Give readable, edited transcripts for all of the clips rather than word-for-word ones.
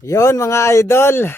Yon mga idol,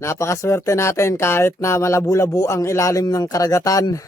napakaswerte natin kahit na malabo-labo ang ilalim ng karagatan.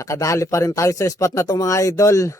Nakadali pa rin tayo sa spot na to mga idol.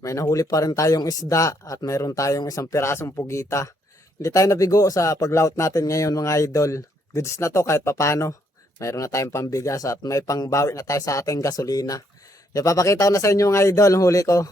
May nahuli pa rin tayong isda at mayroon tayong isang pirasong pugita. Hindi tayo nabigo sa paglaut natin ngayon mga idol. Goods na to kahit papano. Mayroon na tayong pambigas at may pangbawi na tayo sa ating gasolina. Ipapakita ko na sa inyo mga idol ang huli ko.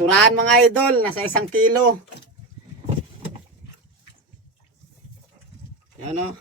Surahan mga idol, nasa 1 kilo. Yan o.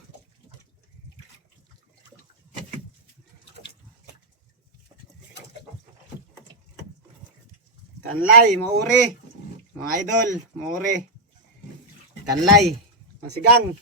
Kanlay, mauri. Mga idol, mauri. Kanlay, masigang.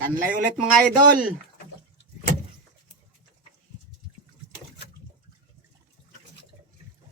Kanlay ulit mga idol.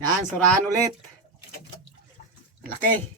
Yan, surahan ulit. Laki.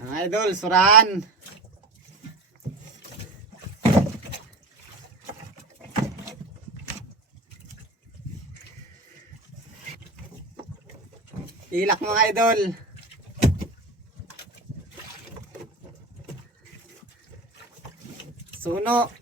Mga idol, surahan. Ilak mga idol. Suno.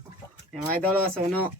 Yung mga idol, suno.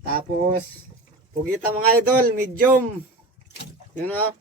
Tapos, pugita mga idol, medium. Yun o.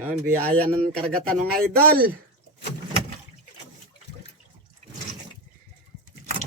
Yun, biyaya ng karagatan mga idol.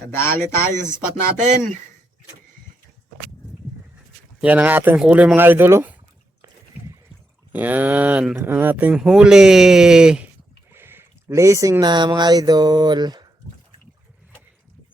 Kadali tayo sa spot natin. Yan ang ating huli mga idol. Yan, ang ating huli. Blazing na mga idol.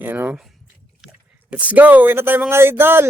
Yan o. Let's go! Ina tayo mga idol.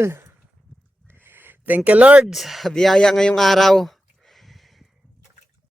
Thank you Lord. Biyaya ngayong araw.